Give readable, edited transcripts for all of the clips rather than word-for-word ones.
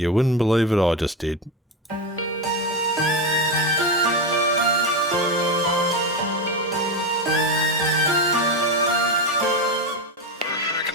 You wouldn't believe it, I just did. I reckon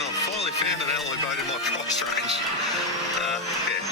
I've finally found an alloy boat in my price range. Yeah, a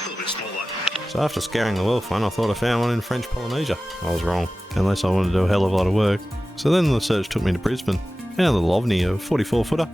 little bit small though. So after scouring the world one, I thought I found one in French Polynesia. I was wrong, unless I wanted to do a hell of a lot of work. So then the search took me to Brisbane. Found a little Ovni, a 44 footer.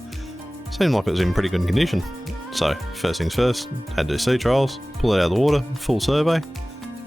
Seemed like it was in pretty good condition. So, first things first, had to do sea trials, pull it out of the water, full survey.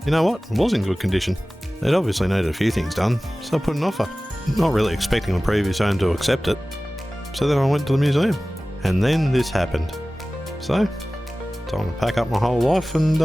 You know what? It was in good condition. It obviously needed a few things done, so I put an offer. Not really expecting the previous owner to accept it. So then I went to the museum. And then this happened. So, time to pack up my whole life and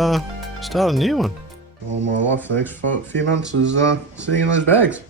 start a new one. All my life for the next few months is sitting in those bags.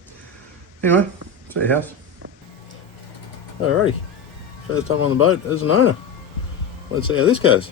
Anyway, see your house. Alrighty, first time on the boat as an owner. Let's see how this goes.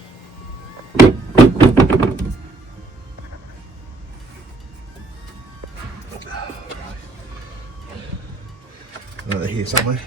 They're here somewhere.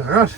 Alright.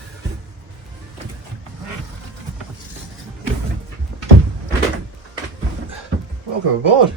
Welcome aboard.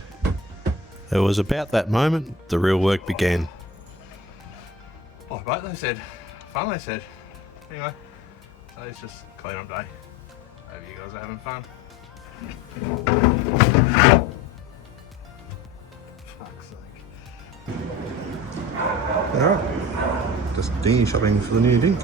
It was about that moment the real work began. Oh, but they said, fun they said. Anyway, so it's just clean up day. Hope you guys are having fun. Fuck's sake. Alright, just dinghy shopping for the new dinghy.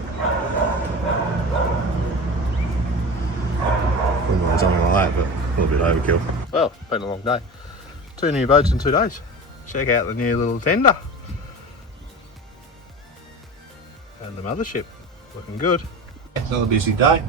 Wouldn't mind something like that, but a little bit overkill. Well, been a long day. 2 new boats in 2 days. Check out the new little tender. And the mothership, looking good. It's another busy day.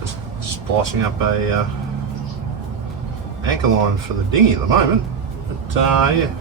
Just splicing up a anchor line for the dinghy at the moment. But yeah,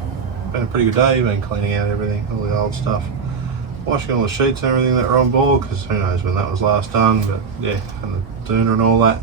been a pretty good day. Been cleaning out everything, all the old stuff. Washing all the sheets and everything that are on board, because who knows when that was last done. But yeah, and the doona and all that.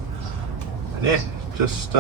And yeah, just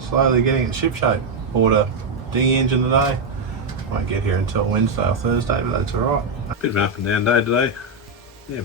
slowly getting it shipshape. Bought a dinghy engine today. Won't get here until Wednesday or Thursday, but that's alright. A bit of an up and down day today. Yeah,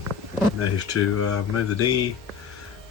managed to move the dinghy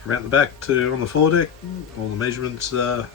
from out the back to on the foredeck. All the measurements, yeah,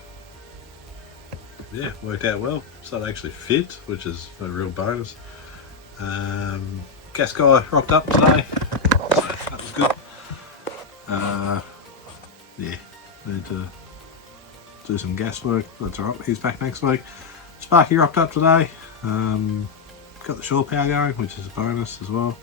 worked out well. So it actually fit, which is a real bonus. Gas guy rocked up today, so that was good. Yeah, need to do some gas work. That's alright. He's back next week. Sparky rocked up today. Got the shore power going, which is a bonus as well.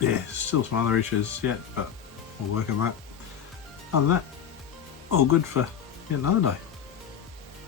Yeah, still some other issues yet, but we'll work on that. Other than that, all good for yet another day.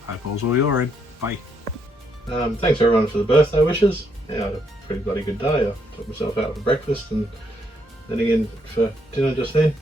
Hope all's all you're in. Bye. Thanks everyone for the birthday wishes. Yeah, I had a pretty bloody good day. I took myself out for breakfast and then again for dinner just then.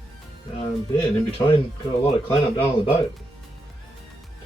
Yeah, and in between, got a lot of cleanup done on the boat.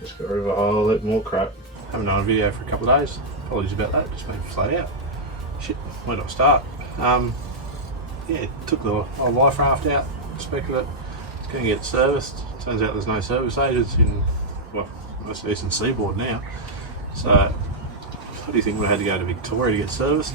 Just got rid of a whole lot more crap. Haven't done a video for a couple of days. Apologies about that, just been flat out. Shit, where do I start? Yeah, took the old life raft out, inspected it. It's going to get serviced. Turns out there's no service agents in, well, most of Eastern Seaboard now. So, what do you think we had to go to Victoria to get serviced?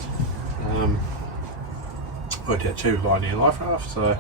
Worked out cheaper by a new life raft, so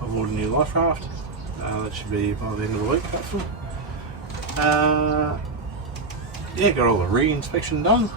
I bought a new life raft. That should be by the end of the week, hopefully. Yeah, got all the re-inspection done,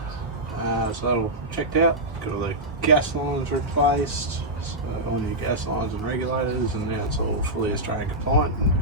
so that all checked out. Got all the gas lines replaced, so all new gas lines and regulators, and now it's all fully Australian compliant and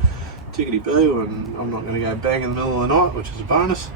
tickety boo, and I'm not going to go bang in the middle of the night, which is a bonus.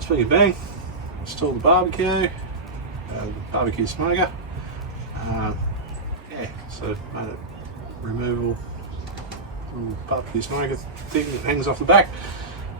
Speaking of bang, installed the barbecue smoker. Yeah, so made it removable little barbecue smoker thing that hangs off the back.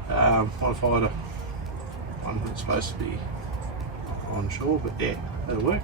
Modified a one that's supposed to be on shore, but yeah, that'll work.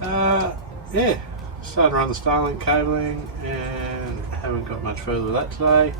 Yeah, started to run the Starlink cabling and haven't got much further with that today.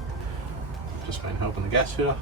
Just been helping the gas fitter,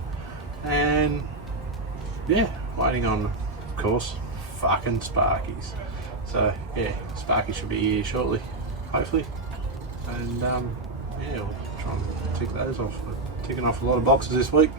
and yeah, waiting on, of course, fucking Sparkies. So yeah, Sparky should be here shortly, hopefully. And yeah, we'll try and tick those off. We're ticking off a lot of boxes this week.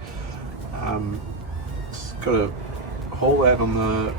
It's got a haul out on the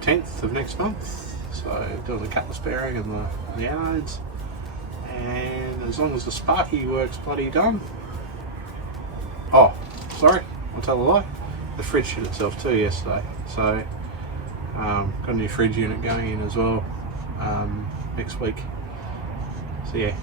10th of next month, so doing the cutlass bearing and the anodes. And as long as the sparky works bloody done. Oh, sorry, I'll tell a lie. The fridge shit itself too yesterday. So, got a new fridge unit going in as well next week. So yeah,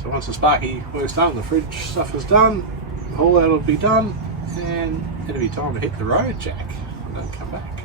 so once the sparky work's done, the fridge stuff is done, the haul out will be done, and it'll be time to hit the road, Jack, and then come back.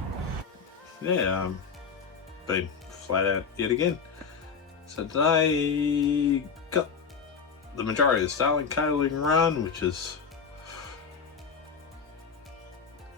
Yeah, been flat out yet again. So today got the majority of the Starlink cabling run, which is,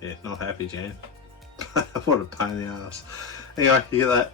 yeah, not happy, Jan. What a pain in the ass. Anyway, you get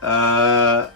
that.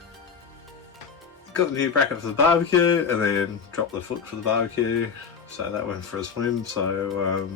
Got the new bracket for the barbecue, and then dropped the foot for the barbecue, so that went for a swim. So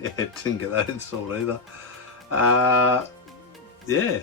yeah, didn't get that installed either. Yeah,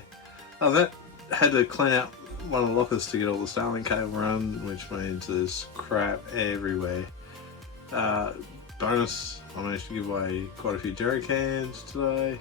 that had to clean out one of the lockers to get all the Starlink cable run, which means there's crap everywhere. Bonus, I managed to give away quite a few jerry cans today.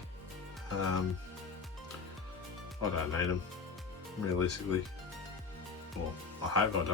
I don't need them, realistically. Well, I hope I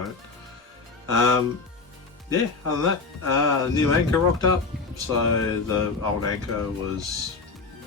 don't. Yeah, other than that, new anchor rocked up. So the old anchor was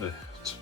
it's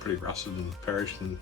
pretty rusted and perished and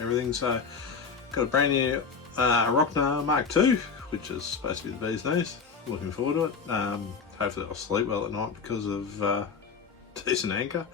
everything. So got a brand new Rockner Mark II, which is supposed to be the bee's knees. Looking forward to it. Hopefully I'll sleep well at night because of decent anchor.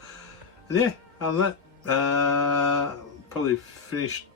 And yeah, other than that, probably finished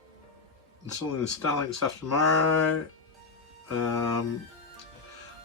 installing the Starlink stuff tomorrow. Want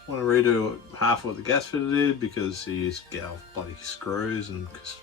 to redo half of what the gas fitter did because he used gal bloody screws, and cause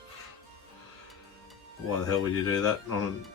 why the hell would you do that on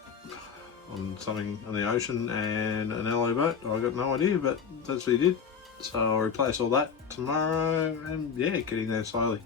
something on the ocean and an alloy boat? I got no idea, but that's what he did. So I'll replace all that tomorrow, and yeah, getting there slowly.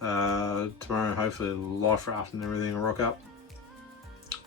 Tomorrow hopefully the life raft and everything will rock up.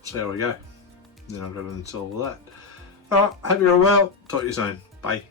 See how we go. Then I've got to install all that. Alright, hope you're all well. Talk to you soon. Bye.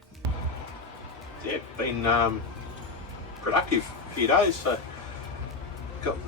Yeah, been productive a few days, so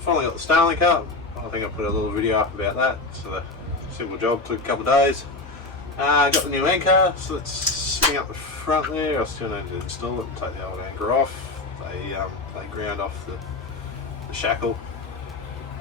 finally got the Starlink up. I think I put a little video up about that. So the simple job took a couple of days. Got the new anchor, so let's swing up the front there. I still need to install it and take the old anchor off. They ground off the shackle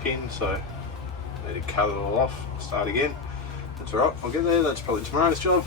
pin, so I need to cut it all off, start again. That's alright, I'll get there. That's probably tomorrow's job.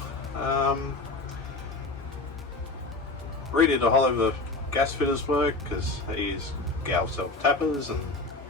Redid a whole of the gas fitters work because they use gal self tappers and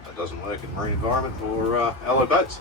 that doesn't work in marine environment or alloy boats.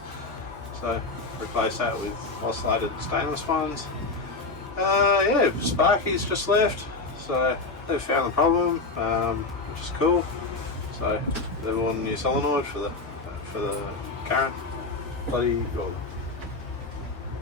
So replace that with oscillated stainless ones. Yeah, Sparky's just left, so they've found the problem, which is cool. So they've ordered a new solenoid for the current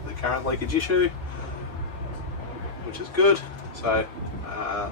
the current leakage issue, which is good. So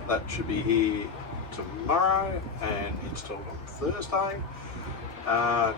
that should be here tomorrow and installed on Thursday.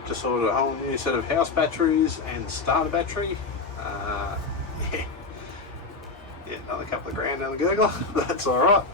Just ordered a whole new set of house batteries and starter battery. Yeah, another couple of grand down the gurgler. That's all right.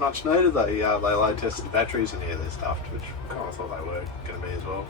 Much needed. They load tested the batteries and yeah, they're stuffed, which I kind of thought they were going to be as well.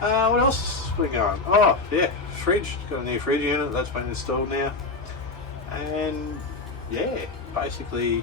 What else has been going? Oh yeah, fridge. Got a new fridge unit that's been installed now, and yeah, basically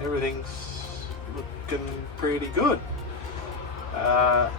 everything's looking pretty good. A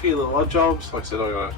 few little odd jobs. Like I said, I got to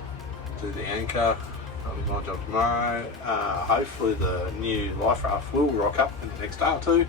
do the anchor. That'll be my job tomorrow. Hopefully the new life raft will rock up in the next day or two.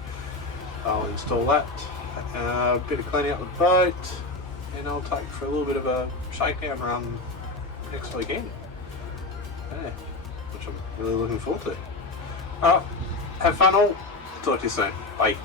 I'll install that. A bit of cleaning up the boat, and I'll take for a little bit of a shakedown run next weekend. Yeah, which I'm really looking forward to. Alright, have fun all. Talk to you soon. Bye.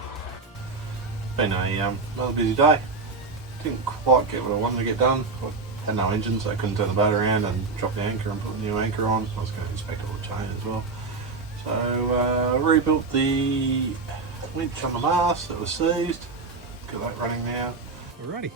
Been a rather busy day. Didn't quite get what I wanted to get done. I had no engine, so I couldn't turn the boat around and drop the anchor and put the new anchor on. I was going to inspect all the chain as well. So rebuilt the winch on the mast that was seized. Got that running now. Alrighty.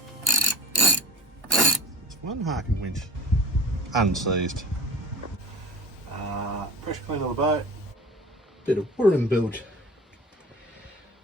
It's one harking winch. Unseized. Pressure clean on the boat. Bit of wooden bilge.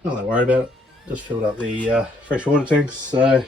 Not that worried about it. Just filled up the fresh water tanks, so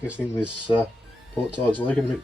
guessing this port side's leaking a bit.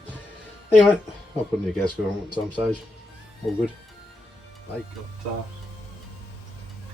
Anyway, I'll put a new gasket on at some stage. All good. Mate, got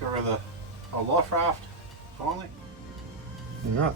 rid of the old life raft finally. Alright.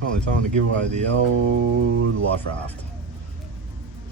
Finally time to give away the old life raft.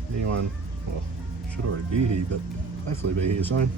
New one, well, should already be here, but hopefully be here soon.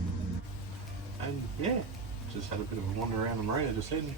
And yeah, just had a bit of a wander around the marina just then,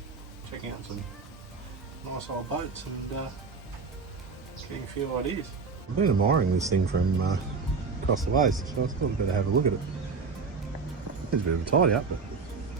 checking out some nice old boats and getting a few ideas. I've been admiring this thing from across the way, so I thought I'd better have a look at it. It's a bit of a tidy up, but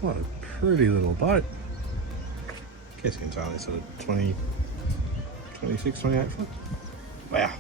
what a pretty little boat. I guess you can tell it's sort of 20, 26, 28 foot. Wow.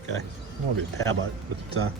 Okay, might be a powerboat, but it's a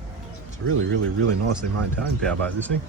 really, really, really nicely maintained powerboat, this thing.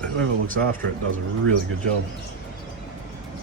Whoever looks after it does a really good job.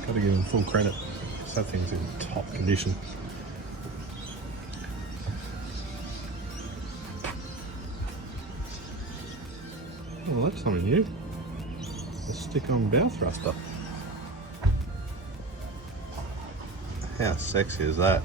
Got to give them full credit, because that thing's in top condition. Well, that's something new. A stick-on bow thruster. How sexy is that?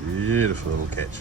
Beautiful little catch.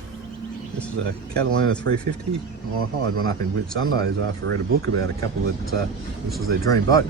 This is a Catalina 350. I hired one up in Whitsundays after I read a book about a couple that this was their dream boat.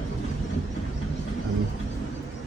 And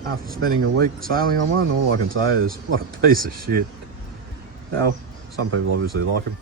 after spending a week sailing on one, all I can say is, what a piece of shit. Well, some people obviously like them.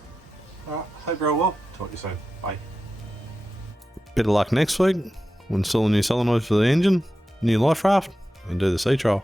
Alright, hope you're all well. Talk to you soon. Bye. Bit of luck next week. We'll install a new solenoid for the engine, new life raft, and do the sea trial.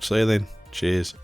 See you then. Cheers.